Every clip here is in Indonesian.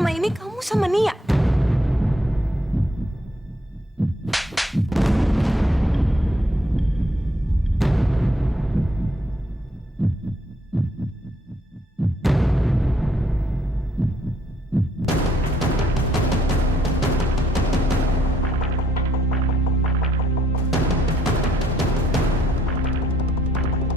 selama ini kamu sama Nia.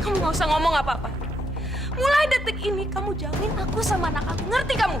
Kamu nggak usah ngomong apa-apa. Mulai detik ini kamu jauhin aku sama anak aku. Ngerti kamu?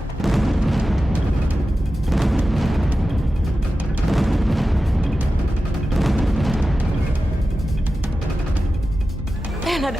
Nada.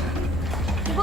Ibu.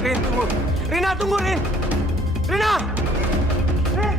Rin, tunggu. Rina, tunggu, Rin. Rina! Rin!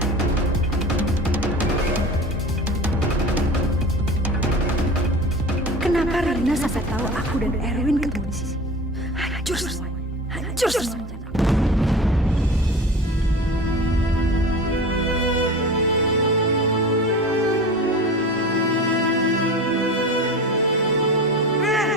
Kenapa Rina sampai tahu aku dan Erwin ketemu di sini? Hancur semuanya. Hancur semuanya. Rin!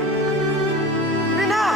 Rina!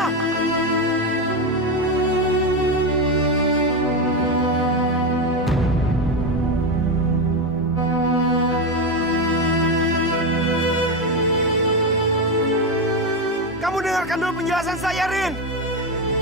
Kamu dengarkan dulu penjelasan saya, Rin.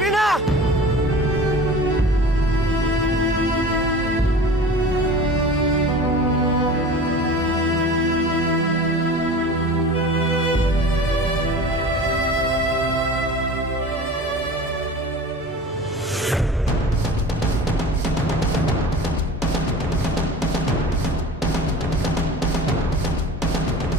Rina!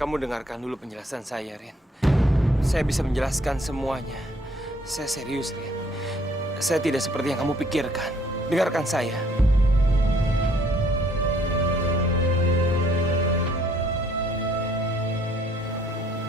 Kamu dengarkan dulu penjelasan saya, Rin. Saya bisa menjelaskan semuanya. Saya serius, Rin. Saya tidak seperti yang kamu pikirkan. Dengarkan saya.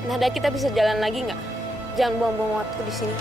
Nada, kita bisa jalan lagi nggak? Jangan buang-buang waktu di sini.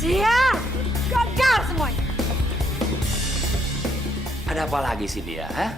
Sial! Gagal semuanya. Ada apa lagi sih dia, ha?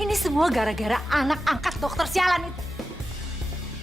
Ini semua gara-gara anak angkat dokter sialan itu.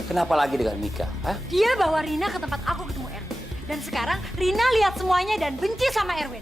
Kenapa lagi dengan Mika, ha? Dia bawa Rina ke tempat aku ketemu Erwin. Dan sekarang Rina lihat semuanya dan benci sama Erwin.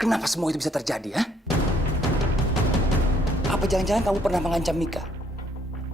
Kenapa semua itu bisa terjadi, ha? Apa jangan-jangan kamu pernah mengancam Mika?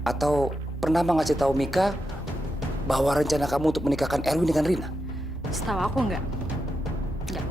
Atau pernah mengasih tahu Mika bahwa rencana kamu untuk menikahkan Erwin dengan Rina? Setahu aku enggak. Enggak.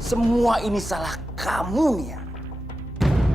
Semua ini salah kamu, Nia.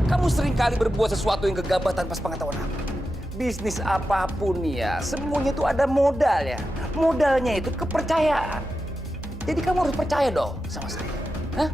Kamu seringkali berbuat sesuatu yang gegabah tanpa sepengetahuan aku. Bisnis apapun, Nia, semuanya itu ada modal ya. Modalnya itu kepercayaan. Jadi kamu harus percaya dong sama saya. Hah?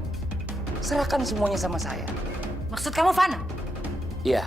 Serahkan semuanya sama saya. Maksud kamu Fana? Iya.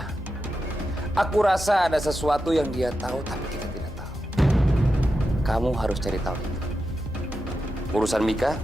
Aku rasa ada sesuatu yang dia tahu tapi kita tidak tahu. Kamu harus cari tahu itu. Urusan Mika,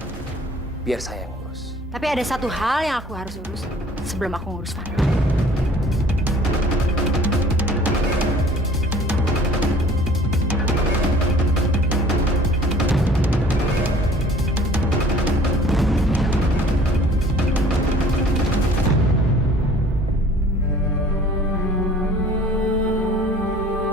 biar saya yang urus. Tapi ada satu hal yang aku harus urus sebelum aku ngurus Fana.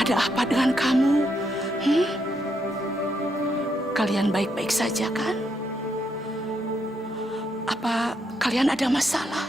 Ada apa dengan kamu? Kalian baik-baik saja kan? Apa kalian ada masalah?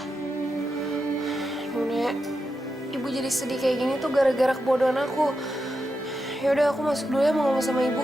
Bunda, Ibu jadi sedih kayak gini tuh gara-gara kebodohan aku. Yaudah, aku masuk dulu ya mau ngomong sama ibu.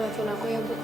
Maafin aku ya, Bu.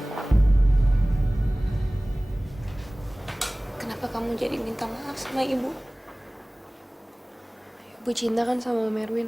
Kenapa kamu jadi minta maaf sama ibu? Ibu cinta kan sama Om Erwin?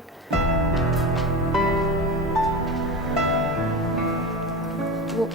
Bu,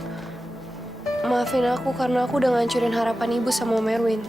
maafin aku karena aku udah ngancurin harapan ibu sama Om Erwin.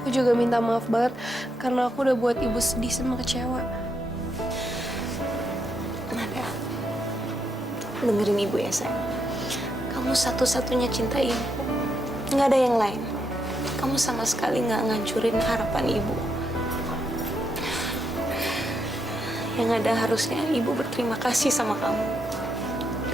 Aku juga minta maaf banget karena aku udah buat ibu sedih sama kecewa. Nada, dengerin ibu ya, sayang. Kamu satu-satunya cinta ibu. Nggak ada yang lain. Kamu sama sekali nggak ngancurin harapan ibu. Yang ada harusnya ibu berterima kasih sama kamu.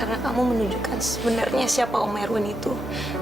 Karena kamu menunjukkan sebenarnya siapa Om Erwin itu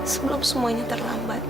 sebelum semuanya terlambat.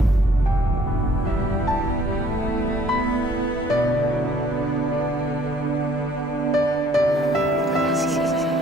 Terima kasih, sayang.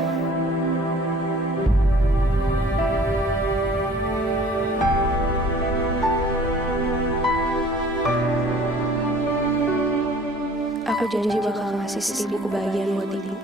Aku janji bakal ngasih 1000 kebahagiaan buat ibu.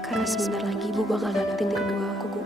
Karena sebentar lagi ibu bakal dapetin kedua aku, Bu.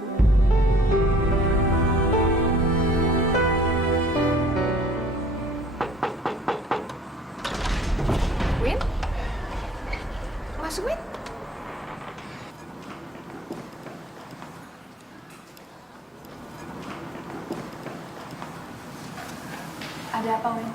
Win? Masuk, Win. Ada apa, Win?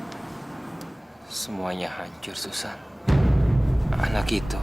Semuanya hancur, Susan. Anak itu,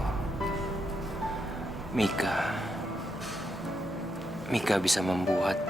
Mika bisa membuat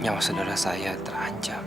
nyawa saudara saya terancam.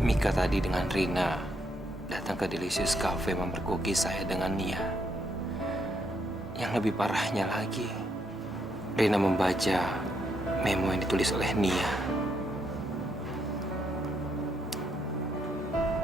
Mika tadi dengan Rina datang ke Delicious Cafe memergoki saya dengan Nia. Yang lebih parahnya lagi, Rina membaca memo yang ditulis oleh Nia.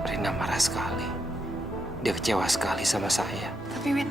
Rina marah sekali. Dia kecewa sekali sama saya. Tapi Win,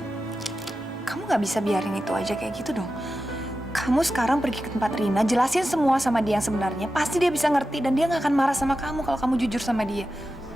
kamu nggak bisa biarin itu aja kayak gitu dong. Kamu sekarang pergi ke tempat Rina, jelasin semua sama dia yang sebenarnya. Pasti dia bisa ngerti dan dia nggak akan marah sama kamu kalau kamu jujur sama dia.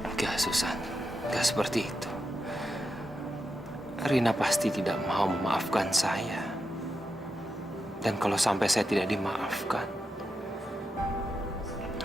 Enggak, Susan. Enggak seperti itu. Rina pasti tidak mau memaafkan saya. Dan kalau sampai saya tidak dimaafkan,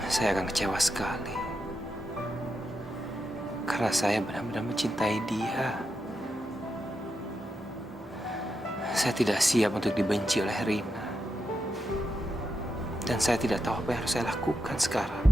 saya akan kecewa sekali. Karena saya benar-benar mencintai dia. Saya tidak siap untuk dibenci oleh Rina. Dan saya tidak tahu apa yang harus saya lakukan sekarang.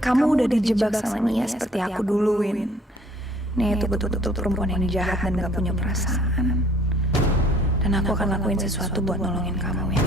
Kamu udah dijebak sama Nia seperti aku dulu, Win. Nia itu betul-betul perempuan yang jahat dan gak punya perasaan. Dan aku akan lakuin sesuatu buat nolongin kamu, Win.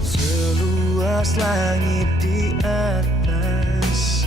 Seluas langit di atas,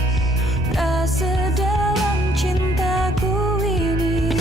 Tak sedalam cintaku ini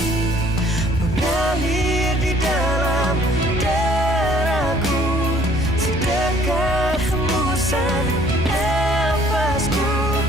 mengalir di dalam darahku, sedekat hembusan nafasku,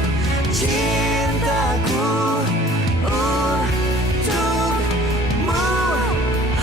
cintaku untukmu.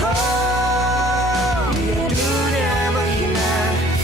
Oh, biar dunia menghina,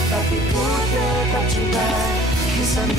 tapi ku tetap cinta. Kisah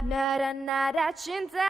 Nada-nada cinta.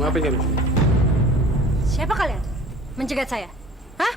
Ngapain kamu? Siapa kalian? Mencegat saya? Hah?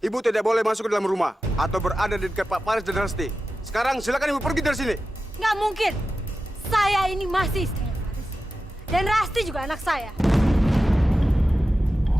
Ibu tidak boleh masuk ke dalam rumah atau berada di dekat Pak Faris dan Rasti. Sekarang silakan ibu pergi dari sini. Nggak mungkin. Saya ini masih istrinya Faris. Dan Rasti juga anak saya.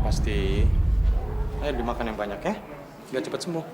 Pasti. Ayo dimakan yang banyak ya, biar cepat sembuh.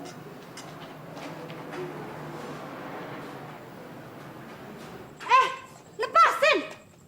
Lepasin!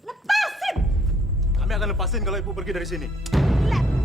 Lepasin! Kami akan lepasin kalau ibu pergi dari sini.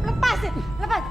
Lepasin! Lepas!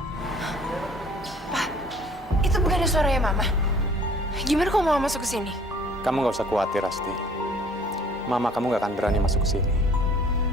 Itu bukannya suaranya Mama. Gimana kalau Mama masuk ke sini? Kamu nggak usah khawatir, Asti. Mama kamu nggak akan berani masuk ke sini.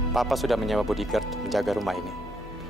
Papa sudah menyewa bodyguard untuk menjaga rumah ini.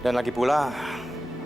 Dan lagi pula,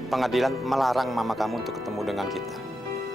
pengadilan melarang mama kamu untuk ketemu dengan kita.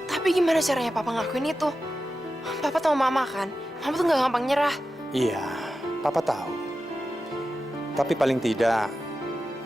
Tapi gimana caranya Papa ngakuin itu? Papa tahu Mama kan? Mama tuh nggak gampang nyerah. Iya, Papa tahu. Tapi paling tidak,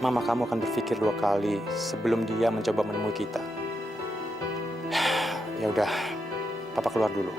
mama kamu akan berpikir 2 kali sebelum dia mencoba menemui kita. Ya udah, Papa keluar dulu.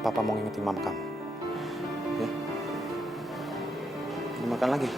Papa mau ngingetin mama kamu. Ya? Dimakan lagi.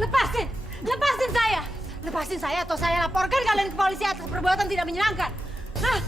Lepasin! Lepasin saya! Lepasin saya atau saya laporkan kalian ke polisi atas perbuatan tidak menyenangkan. Hah?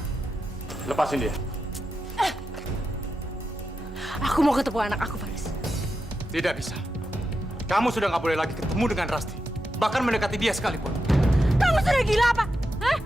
Lepasin dia. Aku mau ketemu anak aku, Faris. Tidak bisa. Kamu sudah nggak boleh lagi ketemu dengan Rasti. Bahkan mendekati dia sekalipun. Kamu sudah gila apa? Hah?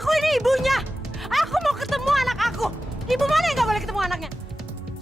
Aku ini ibunya. Aku mau ketemu anak aku. Ibu mana yang nggak boleh ketemu anaknya?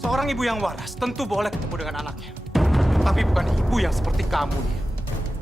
Seorang ibu yang waras tentu boleh ketemu dengan anaknya. Tapi bukan ibu yang seperti kamu nih.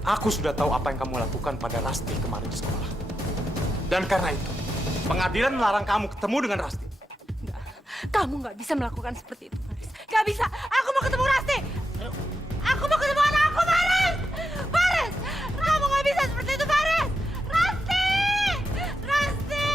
Aku sudah tahu apa yang kamu lakukan pada Rasti kemarin di sekolah. Dan karena itu, pengadilan melarang kamu ketemu dengan Rasti. Enggak. Kamu nggak bisa melakukan seperti itu, Faris. Nggak bisa. Aku mau ketemu Rasti. Aku mau ketemu anak aku, Faris. Faris, kamu nggak bisa seperti itu, Faris. Rasti, Rasti,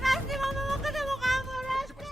Rasti, Mama mau ketemu kamu, Rasti.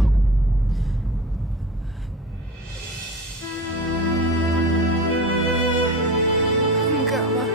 Enggak, Ma.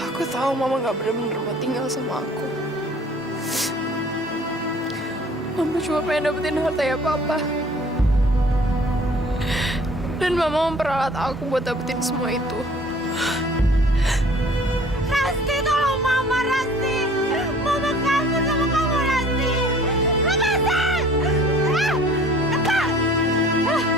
Aku tahu Mama nggak benar-benar mau tinggal sama aku. Mama cuma pengen dapetin hartanya Papa. Dan Mama memperalat aku buat dapetin semua itu. Rasti, tolong Mama, Rasti. Mama kangen sama kamu, Rasti. Lepasin! Lepas!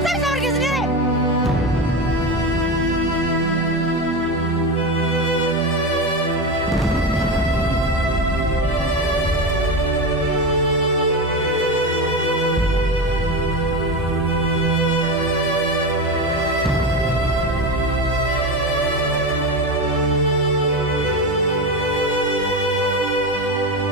Saya bisa pergi sendiri.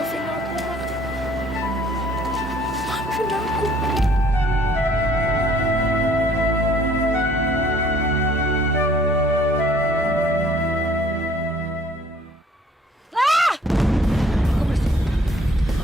Maafin aku, Ma. Maafin aku.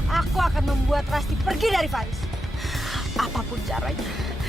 Aku akan membuat Rasti pergi dari Faris. Apapun caranya.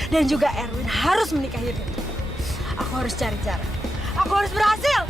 Dan juga Erwin harus menikahi Rina. Aku harus cari cara. Aku harus berhasil.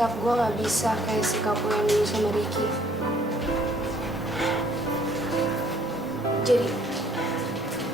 sikap gue nggak bisa kayak sikap lo yang dulu sama Ricky.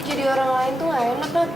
Jadi orang lain tuh nggak enak, Nat.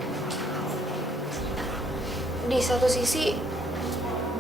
Di satu sisi,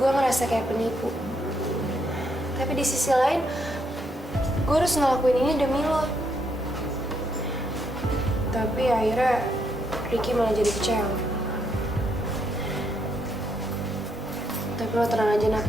gue ngerasa kayak penipu. Tapi di sisi lain, gue harus ngelakuin ini demi lo. Tapi akhirnya, Ricky malah jadi kecewa. Tapi lo tenang aja, Nat.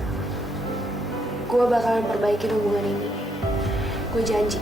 Gue bakalan perbaikin hubungan ini. Gue janji.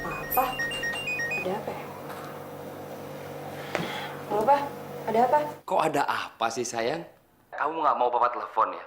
Apa? Ada apa ya? Halo, Pak. Ada apa? Kok ada apa sih, sayang? Kamu nggak mau papa telepon ya?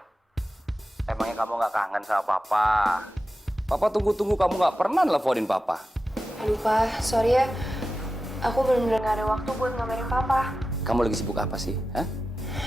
Emangnya kamu nggak kangen sama papa? Papa tunggu-tunggu kamu nggak pernah teleponin papa. Aduh, Pak. Sorry ya. Aku benar-benar nggak ada waktu buat ngabarin Papa. Kamu lagi sibuk apa sih? Hah?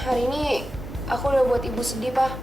Hari ini aku udah buat Ibu sedih, Pak.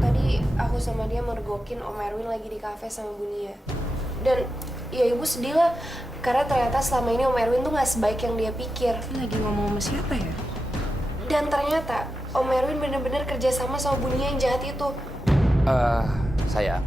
Tadi aku sama dia mergokin Om Erwin lagi di kafe sama Bu Nia. Dan ya Ibu sedih lah. Karena ternyata selama ini Om Erwin tuh nggak sebaik yang dia pikir. Lagi ngomong sama siapa ya? Dan ternyata Om Erwin bener-bener kerjasama sama Bu Nia yang jahat itu. Sayang,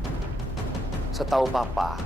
setahu papa,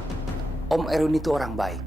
Om Erwin itu orang baik.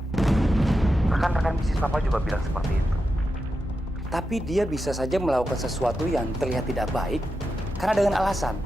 Rekan-rekan bisnis papa juga bilang seperti itu. Tapi dia bisa saja melakukan sesuatu yang terlihat tidak baik karena dengan alasan.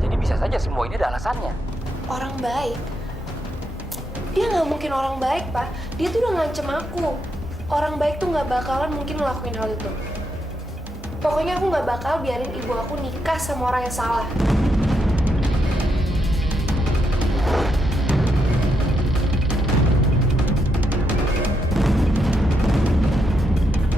Jadi bisa saja semua ini ada alasannya. Orang baik? Dia nggak mungkin orang baik, Pak. Dia tuh udah ngancem aku. Orang baik tuh nggak bakalan mungkin ngelakuin hal itu. Pokoknya aku nggak bakal biarin ibu aku nikah sama orang yang salah.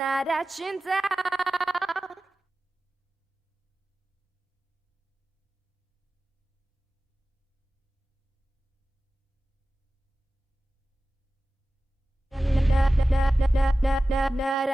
Nada cinta.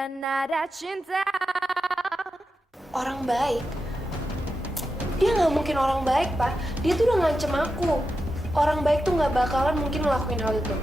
Nada cinta. Orang baik? Dia nggak mungkin orang baik, Pak. Dia tuh udah ngancem aku. Orang baik tuh nggak bakalan mungkin ngelakuin hal itu.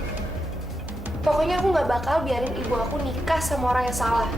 Pokoknya aku nggak bakal biarin ibu aku nikah sama orang yang salah.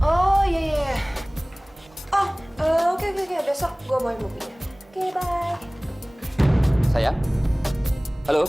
Oh, iya. Oh, oke. Besok gue bawain bukunya. Oke, bye. Sayang? Halo?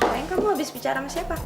Sayang, kamu habis bicara sama siapa?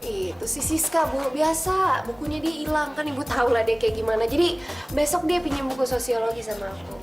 Itu si Siska, Bu. Biasa, bukunya dia hilang. Kan Ibu tahu lah dia kayak gimana. Jadi besok dia pinjam buku sosiologi sama aku.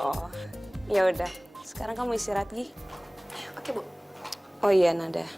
Oh, ya udah. Sekarang kamu istirahat, Gi. Oke, Bu. Oh iya, Nada.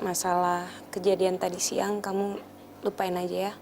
Masalah kejadian tadi siang kamu lupain aja ya.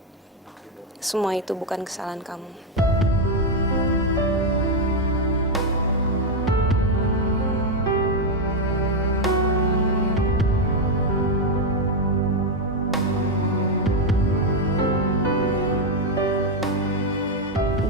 Semua itu bukan kesalahan kamu.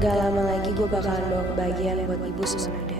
Gak lama lagi gue bakalan bawa kebahagiaan buat Ibu sama Nada.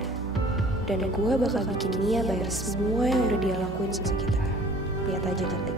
Dan gue bakal bikin Nia bayar semua yang udah dia lakuin sama kita. Lihat aja nanti.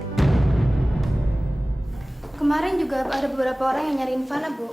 Kemarin juga ada beberapa orang yang nyariin Fana, Bu.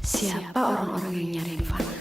Siapa orang-orang yang nyariin Fana?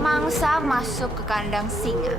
Mangsa masuk ke kandang singa.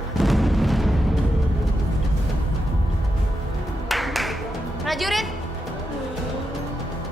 Prajurit,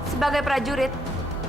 sebagai prajurit,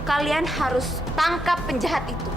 kalian harus tangkap penjahat itu.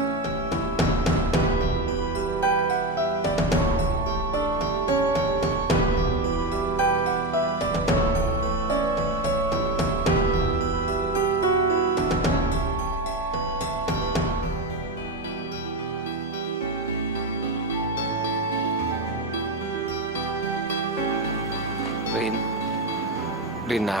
Rina,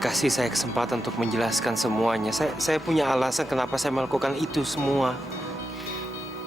kasih saya kesempatan untuk menjelaskan semuanya. Saya punya alasan kenapa saya melakukan itu semua.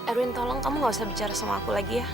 Erwin, tolong kamu nggak usah bicara sama aku lagi ya.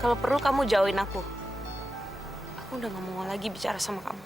Kalau perlu kamu jauhin aku. Aku udah nggak mau lagi bicara sama kamu.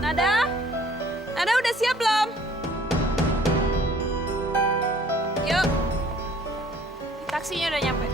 Nada? Nada udah siap belum? Yuk. Taksinya udah nyampe.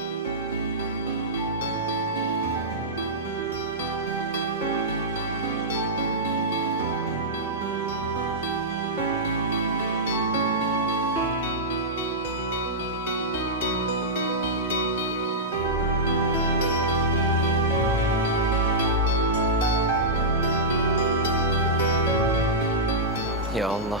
Ya Allah,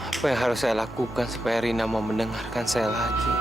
apa yang harus saya lakukan supaya Rina mau mendengarkan saya lagi?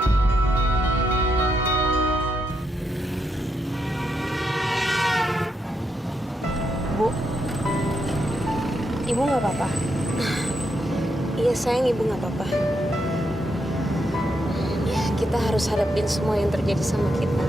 Bu, Ibu nggak apa-apa? Iya sayang, Ibu nggak apa-apa. Ya, kita harus hadapin semua yang terjadi sama kita.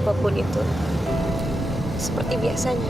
Apapun itu. Seperti biasanya.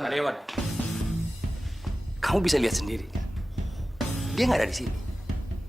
Pak Dewan, kamu bisa lihat sendiri kan? Dia nggak ada di sini.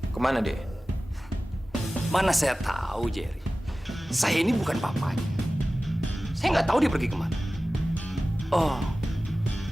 Kemana dia? Mana saya tahu, Jerry. Saya ini bukan papanya. Saya nggak tahu dia pergi kemana. Oh,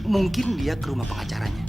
mungkin dia ke rumah pengacaranya.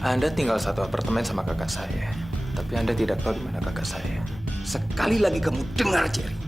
Anda tinggal satu apartemen sama kakak saya, tapi Anda tidak tahu di mana kakak saya. Sekali lagi kamu dengar, Jerry.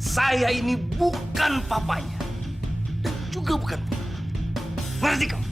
Saya ini bukan papanya. Dan juga bukan. Ngerti kamu?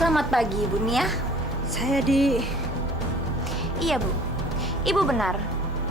Selamat pagi, Ibu Nia. Saya di... Iya, Bu. Ibu benar.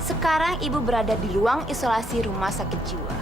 Sekarang Ibu berada di ruang isolasi rumah sakit jiwa.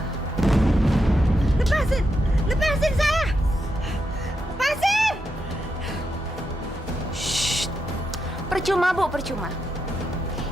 Lepasin! Lepasin saya! Lepasin! Shh. Percuma, Bu, percuma.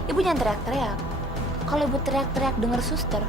Ibu jangan teriak-teriak. Kalau Ibu teriak-teriak dengar suster,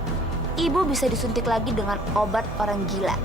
Ibu bisa disuntik lagi dengan obat orang gila.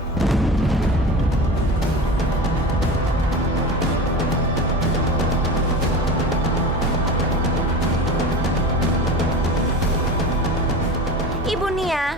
Ibu Nia,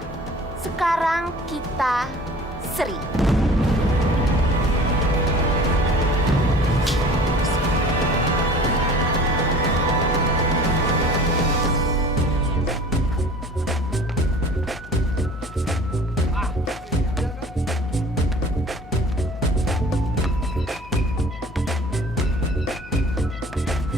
sekarang kita seri.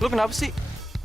Lu kenapa sih?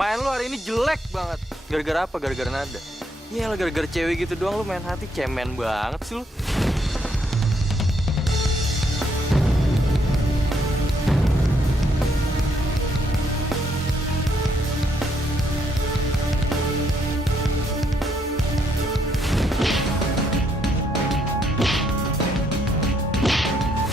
Main lu hari ini jelek banget. Gara-gara apa? Gara-gara nada. Iya lah, gara-gara cewek gitu doang lu main hati, cemen banget sih lu.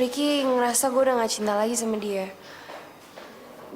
Ricky ngerasa gue udah gak cinta lagi sama dia.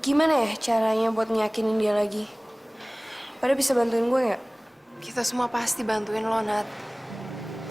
Gimana ya caranya buat ngeyakinin dia lagi? Pada bisa bantuin gue nggak? Kita semua pasti bantuin lo, Nat.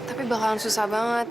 Tapi bakalan susah banget.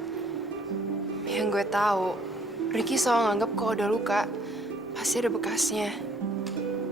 Yang gue tahu, Ricky selalu nganggap kalau udah luka, pasti ada bekasnya.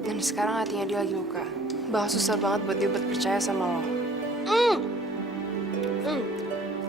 Dan sekarang hatinya dia lagi luka. Bakal susah banget buat dia buat percaya sama lo.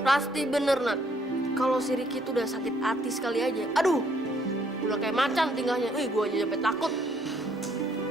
Pasti bener, Nat. Kalau si Ricky itu udah sakit hati sekali aja, aduh, udah kayak macan tingkahnya. Gue aja sampai takut.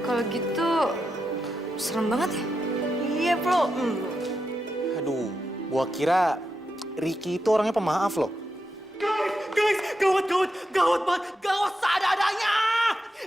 Kalau gitu serem banget ya. Iya, bro. Aduh, gua kira Ricky itu orangnya pemaaf loh. Guys, gawat banget, gawat seadanya.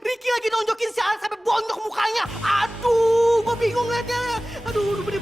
Ricky lagi nonjokin si Alex sampai bondok mukanya. Aduh, gua bingung liatnya. Aduh, bener.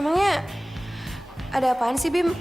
Emangnya ada apaan sih, Bim?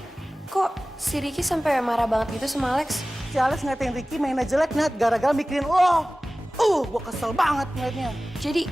Kok si Ricky sampai marah banget gitu sama Alex? Si Alex ngatain Ricky mainnya jelek, Nat, gara-gara mikirin lo. Gua kesel banget ngeliatnya. Jadi,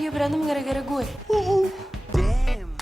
dia berantem gara-gara gue? Damn.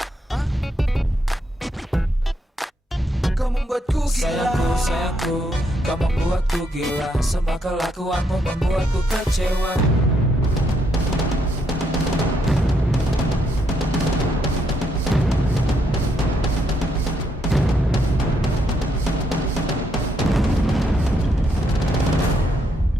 Kau membuatku gila. Sayangku, kau membuatku gila. Semua kelakuanmu membuatku kecewa.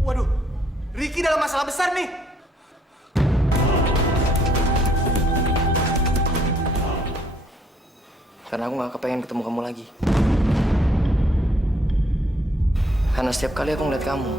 Waduh, Ricky dalam masalah besar nih. Karena aku gak kepengen ketemu kamu lagi. Karena setiap kali aku ngeliat kamu,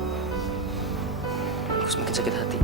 aku semakin sakit hati.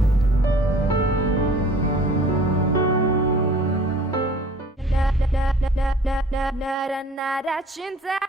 Nada cinta.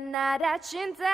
Nada cinta.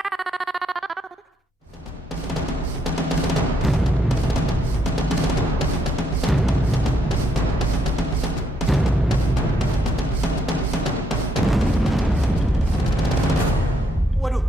Waduh,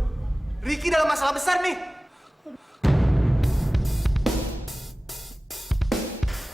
Ricky dalam masalah besar nih.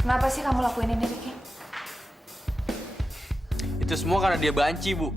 Kenapa sih kamu lakuin ini, Ricky? Itu semua karena dia banci, Bu.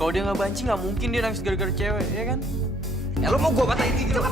Kalau dia nggak banci, nggak mungkin dia nangis gara-gara cewek, ya kan? Ya lo mau gua patahin gigi lo?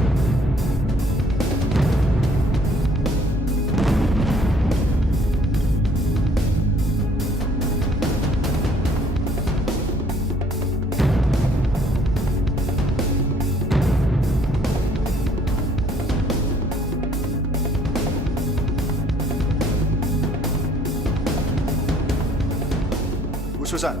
Bu Susan,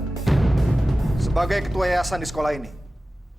sebagai ketua yayasan di sekolah ini,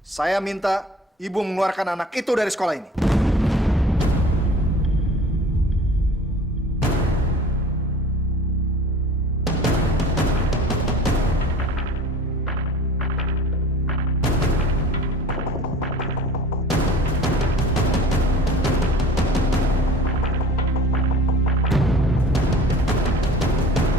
saya minta ibu mengeluarkan anak itu dari sekolah ini.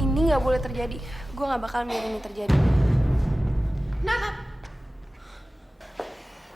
Ini nggak boleh terjadi. Gue nggak bakal biarin ini terjadi.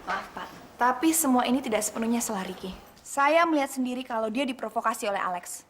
Maaf, Pak. Tapi semua ini tidak sepenuhnya salah Ricky. Saya melihat sendiri kalau dia diprovokasi oleh Alex.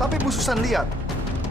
Tapi Bu Susan lihat,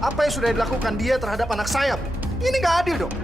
apa yang sudah dilakukan dia terhadap anak saya, Bu. Ini nggak adil dong.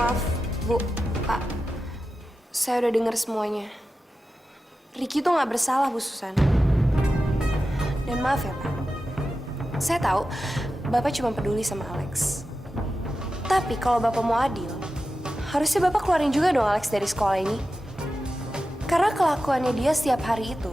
Maaf, Bu, Pak. Saya udah dengar semuanya. Ricky tuh nggak bersalah, Bu Susan. Dan maaf ya, Pak. Saya tahu Bapak cuma peduli sama Alex. Tapi kalau Bapak mau adil, harusnya Bapak keluarin juga dong Alex dari sekolah ini. Karena kelakuannya dia setiap hari itu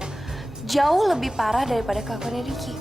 jauh lebih parah daripada kelakuannya Ricky.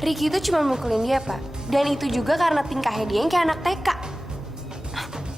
Ricky itu cuma mukulin dia, Pak. Dan itu juga karena tingkahnya dia yang kayak anak TK.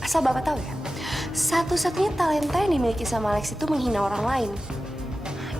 Asal Bapak tahu ya, satu-satunya talenta yang dimiliki sama Alex itu menghina orang lain.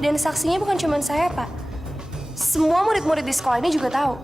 Dan saksinya bukan cuma saya, Pak. Semua murid-murid di sekolah ini juga tahu.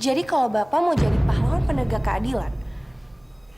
Jadi kalau Bapak mau jadi pahlawan penegak keadilan,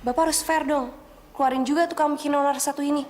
Bapak harus fair dong. Keluarin juga tuh kamu kinolar satu ini.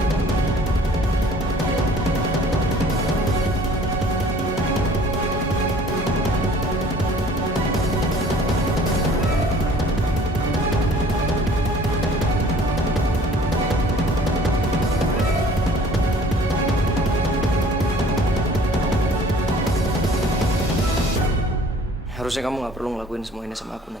Harusnya kamu nggak perlu ngelakuin semua ini sama aku, Nat.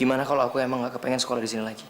Gimana kalau aku emang nggak kepengen sekolah di sini lagi?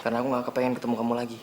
Karena aku nggak kepengen ketemu kamu lagi.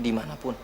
Dimanapun.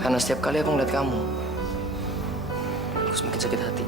Karena setiap kali aku ngeliat kamu, aku semakin sakit hati.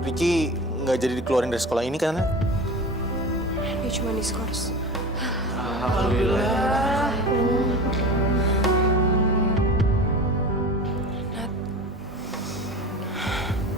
Ricky nggak jadi dikeluarin dari sekolah ini karena Dia cuma diskors. Alhamdulillah.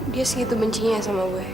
Dia segitu bencinya sama gue.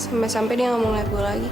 Sampai-sampai dia nggak mau ngeliat gue lagi.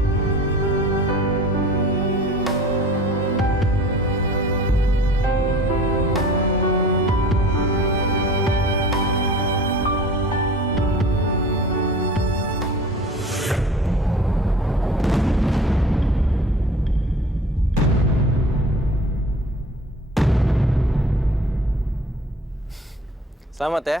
Selamat ya,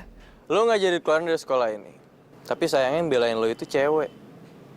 lo nggak jadi keluarin dari sekolah ini. Tapi sayangnya yang belain lo itu cewek.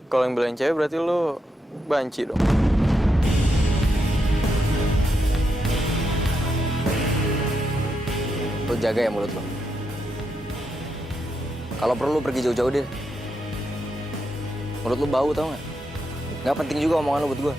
Kalau yang belain cewek berarti lo banci dong. Lo jaga ya mulut lo. Kalau perlu lo pergi jauh-jauh deh. Mulut lo bau tau nggak? Nggak penting juga omongan lo buat gue.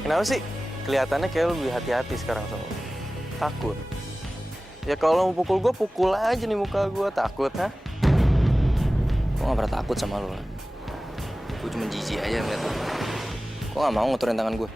Kenapa sih? Kelihatannya kayak lo lebih hati-hati sekarang sama lo. Takut. Ya kalau mau pukul gue, pukul aja nih muka gue. Takut, ha? Gue gak pernah takut sama lo. Gue cuma jijik aja ngeliat lo. Gue gak mau ngotorin tangan gue.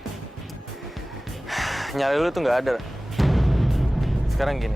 Nyari lo tuh gak ada. Sekarang gini,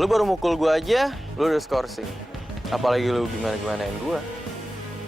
lo baru mukul gue aja, lo udah skorsing. Apalagi lo gimana-gimanain gue.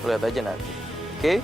Lo lihat aja nanti, oke?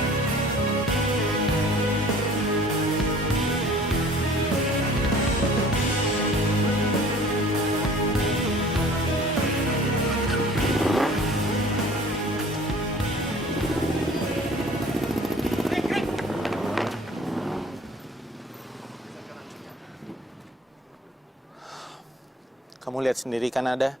Kamu lihat sendiri kan ada.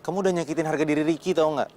Kamu udah nyakitin harga diri Ricky tau nggak?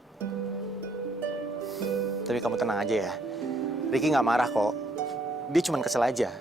Tapi kamu tenang aja ya. Ricky nggak marah kok. Dia cuma kesel aja.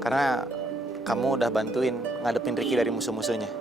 Karena kamu udah bantuin ngadepin Ricky dari musuh-musuhnya.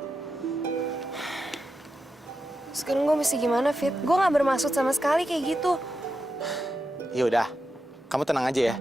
Sekarang gue mesti gimana, Fit? Gue nggak bermaksud sama sekali kayak gitu. Ya udah, kamu tenang aja ya.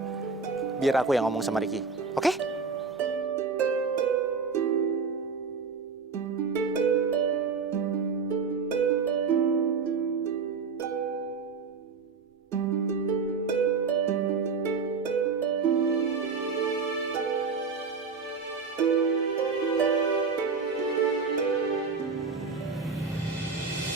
Biar aku yang ngomong sama Ricky, oke?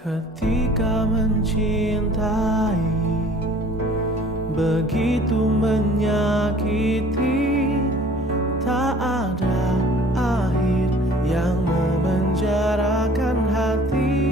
Ketika mencintai begitu menyakiti, tak ada air yang memenjarakan hati.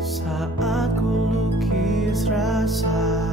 Saat ku lukis rasa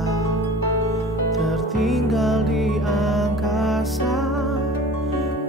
tertinggal di angkasa.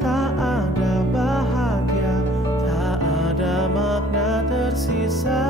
Tak ada bahagia, tak ada makna tersisa.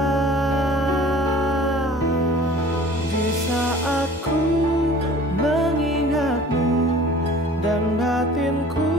Di saat ku mengingatmu dan batinku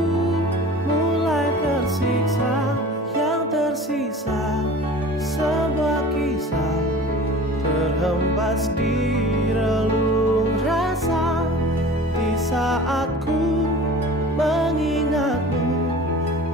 mulai tersiksa, yang tersisa sebuah kisah terhempas di relung rasa. Di saat ku mengingatmu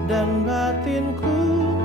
dan batinku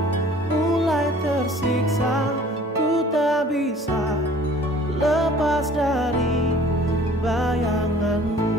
mulai tersiksa, ku tak bisa lepas dari bayanganmu.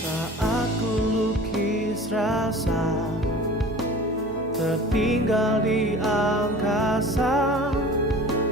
Saat ku lukis rasa tertinggal di angkasa,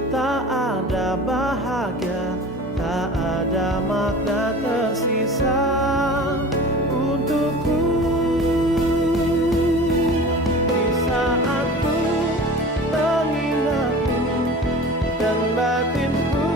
tak ada bahagia, tak ada makna tersisa untukku. Di saat ku mengingatmu dan batinku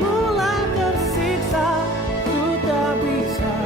mulai tersiksa, ku tak bisa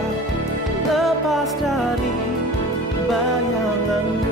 lepas dari bayanganmu.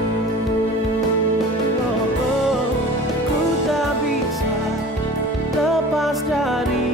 Ku tak bisa lepas dari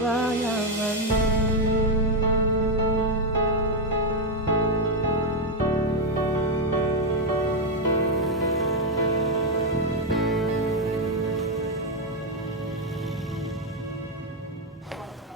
bayanganmu.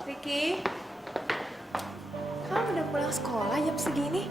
Ricky, kamu udah pulang sekolah jam segini?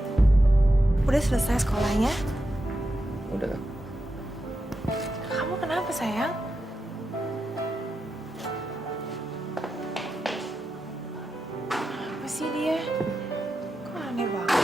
Udah selesai sekolahnya? Udah. Kamu kenapa sayang? Apa sih dia? Kok aneh banget?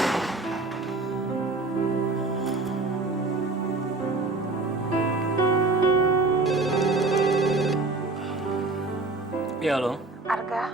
Iya, halo. Arga,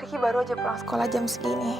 Ricky baru aja pulang sekolah jam segini.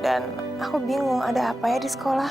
Dan aku bingung ada apa ya di sekolah.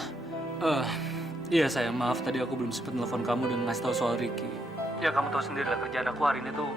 Iya sayang, maaf tadi aku belum sempat telepon kamu dan ngasih tahu soal Ricky. Ya kamu tahu sendiri lah kerjaan aku hari ini tuh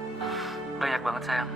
banyak banget sayang.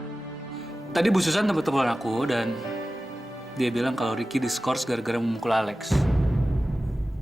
Tadi Bu Susan tempat telepon aku dan dia bilang kalau Ricky diskors gara-gara memukul Alex.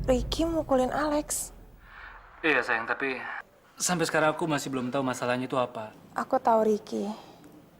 Ricky mukulin Alex? Iya sayang, tapi sampai sekarang aku masih belum tahu masalahnya itu apa. Aku tahu Ricky.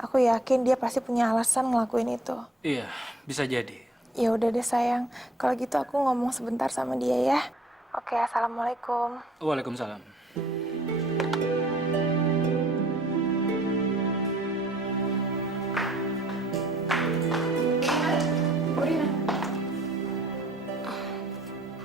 Aku yakin dia pasti punya alasan ngelakuin itu. Iya, bisa jadi. Ya udah deh sayang, kalau gitu aku ngomong sebentar sama dia ya. Oke, assalamualaikum. Waalaikumsalam.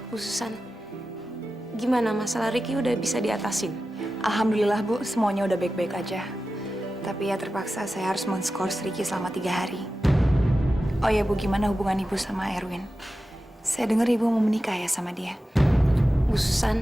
Bu Susan, gimana masalah Ricky udah bisa diatasin? Alhamdulillah Bu, semuanya udah baik-baik aja. Tapi ya terpaksa saya harus men-skors Ricky selama 3 hari. Oh ya Bu, gimana hubungan Ibu sama Erwin? Saya dengar Ibu mau menikah ya sama dia. Bu Susan,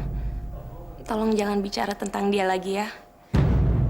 tolong jangan bicara tentang dia lagi ya.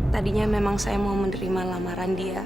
Tadinya memang saya mau menerima lamaran dia.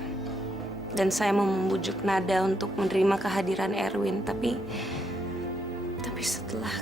Dan saya mau membujuk Nada untuk menerima kehadiran Erwin. Tapi setelah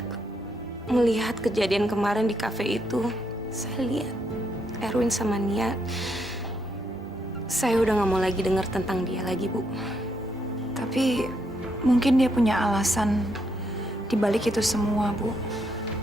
melihat kejadian kemarin di kafe itu, saya lihat Erwin sama Nia. Saya udah gak mau lagi dengar tentang dia lagi, Bu. Tapi mungkin dia punya alasan di balik itu semua, Bu.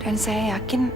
Dan saya yakin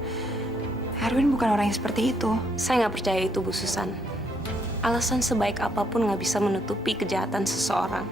Erwin bukan orang yang seperti itu. Saya nggak percaya itu, Bu Susan. Alasan sebaik apapun nggak bisa menutupi kejahatan seseorang.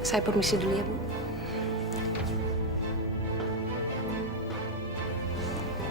Saya permisi dulu ya, Bu.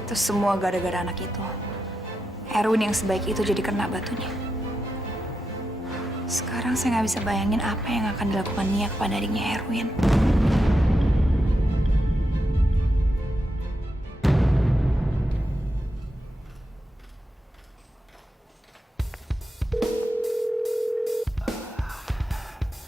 Itu semua gara-gara anak itu. Erwin yang sebaik itu jadi kena batunya. Sekarang saya nggak bisa bayangin apa yang akan dilakukan Nia kepada adiknya Erwin.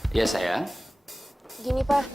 Ya sayang. Gini Pak,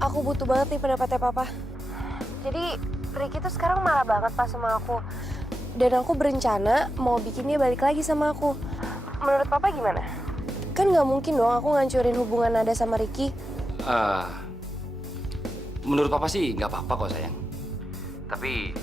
aku butuh banget nih pendapatnya Papa. Jadi Ricky tuh sekarang marah banget Pak sama aku. Dan aku berencana mau bikin dia balik lagi sama aku. Menurut Papa gimana? Kan nggak mungkin dong aku ngancurin hubungan Nada sama Ricky. Menurut papa sih nggak apa-apa kok sayang. Tapi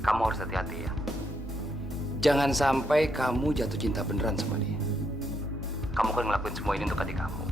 kamu harus hati-hati ya. Jangan sampai kamu jatuh cinta beneran sama dia. Kamu kan ngelakuin semua ini untuk adik kamu.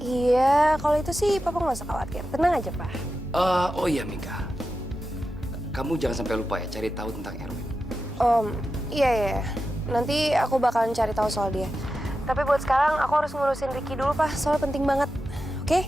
Iya, kalau itu sih papa nggak usah khawatir. Tenang aja, Pak. Oh iya Mika. Kamu jangan sampai lupa ya cari tahu tentang Erwin. Iya. Nanti aku bakalan cari tahu soal dia. Tapi buat sekarang aku harus ngurusin Ricky dulu, Pak. Soalnya penting banget. Oke?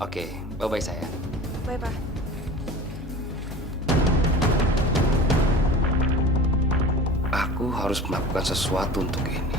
Oke. Bye-bye sayang. Bye, Pak. Aku harus melakukan sesuatu untuk ini.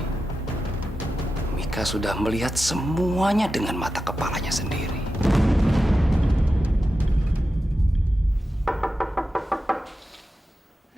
Mika sudah melihat semuanya dengan mata kepalanya sendiri.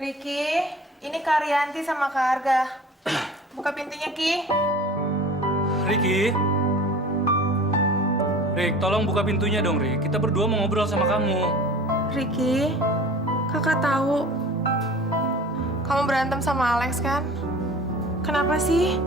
Ricky, ini Kak Rianti sama Kak Arga. Buka pintunya, Ki. Ricky. Rick, tolong buka pintunya dong, Rick. Kita berdua mau ngobrol sama kamu. Ricky, kakak tahu kamu berantem sama Alex kan? Kenapa sih?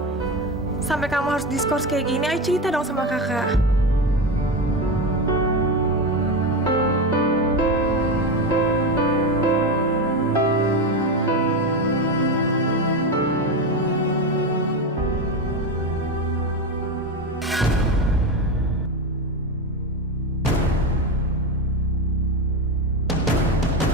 Sampai kamu harus diskors kayak gini? Ayo cerita dong sama kakak.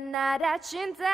Nada cinta.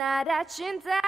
Nada cinta.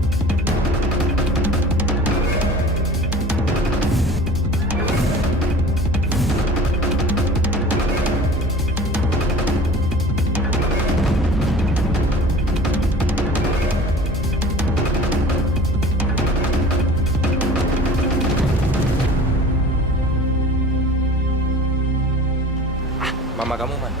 Mama kamu mana?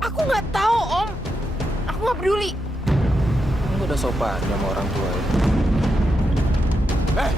Aku nggak tahu, Om. Aku nggak peduli. Kamu udah sopan sama orang tua ya?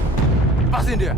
Lepasin dia.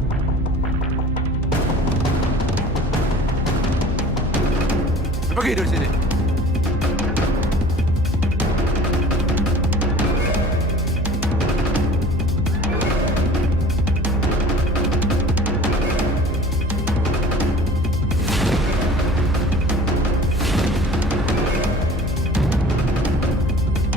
Pergi dari sini.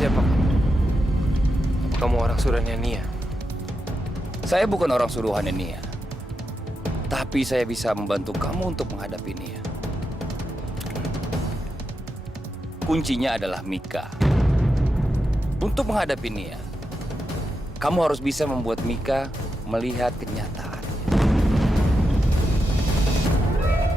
Siapa kamu? Kamu orang suruhannya Nia? Saya bukan orang suruhannya Nia. Tapi saya bisa membantu kamu untuk menghadapi Nia. Kuncinya adalah Mika. Untuk menghadapi Nia, kamu harus bisa membuat Mika melihat kenyataan.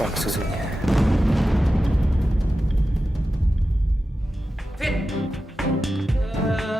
Apa susunya? Fit!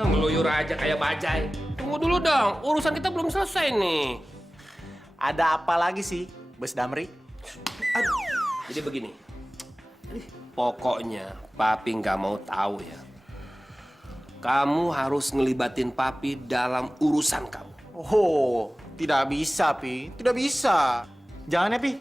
Ngeluyur aja kayak bajai. Tunggu dulu dong, urusan kita belum selesai nih. Ada apa lagi sih, Bos Damri? Jadi begini, pokoknya Papi nggak mau tahu ya. Kamu harus ngelibatin Papi dalam urusan kamu. Oh, tidak bisa, Pi. Tidak bisa. Jangan ya, Pi.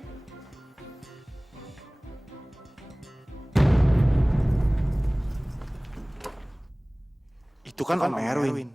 Itu kan Om Erwin.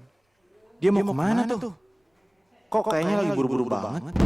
Dia mau kemana tuh? Kok kayaknya lagi buru-buru banget?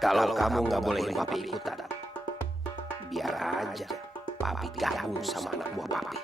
Kalau kamu nggak bolehin Papi ikutan, biar aja Papi gabung sama anak buah Papi.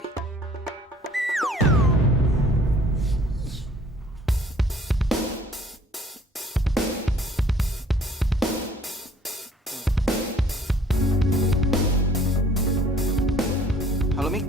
Halo Mik,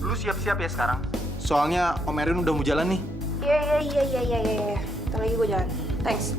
lu siap-siap ya sekarang? Soalnya Om Erwin udah mau jalan nih. Iya. Ntar lagi gue jalan. Thanks.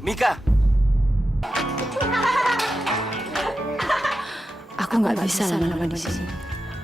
Mika! Aku nggak bisa lama-lama di sini.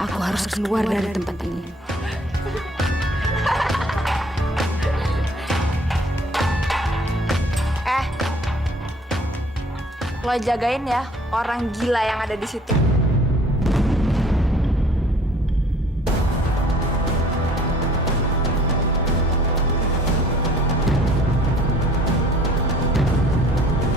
Aku harus keluar dari tempat ini. Lo jagain ya orang gila yang ada di situ.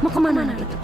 Mau kemana itu?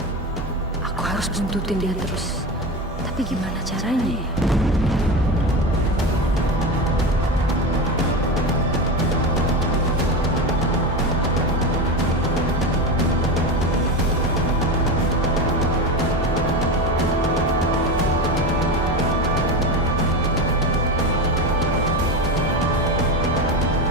Aku harus buntutin dia terus. Tapi gimana caranya ya?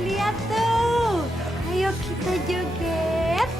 Lihat tuh. Ayo kita joget.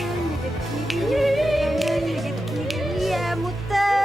Joget kiri, joget kiri. Ya, muter.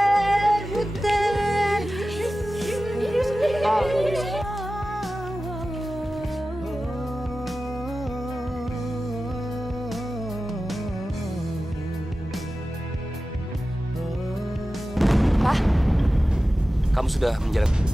Pak, Kamu sudah menjalankan.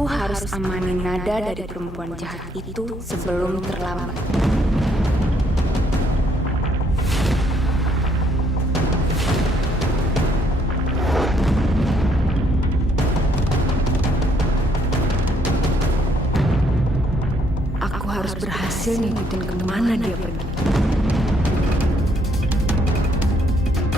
aku harus amanin Nada dari perempuan jahat itu sebelum terlambat. Aku harus berhasil ngikutin kemana dia pergi.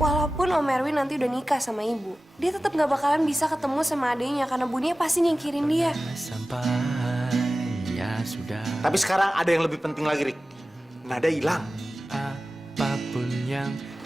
Walaupun Om Erwin nanti udah nikah sama ibu, dia tetap nggak bakalan bisa ketemu sama adiknya karena buninya pasti nyingkirin dia. Tapi sekarang ada yang lebih penting lagi, Rik. Nada hilang.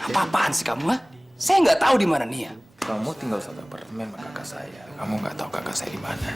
Apa-apaan sih kamu, ha? Saya nggak tahu di mana Nia. Kamu tinggal satu apartemen sama kakak saya. Kamu nggak tahu kakak saya di mana.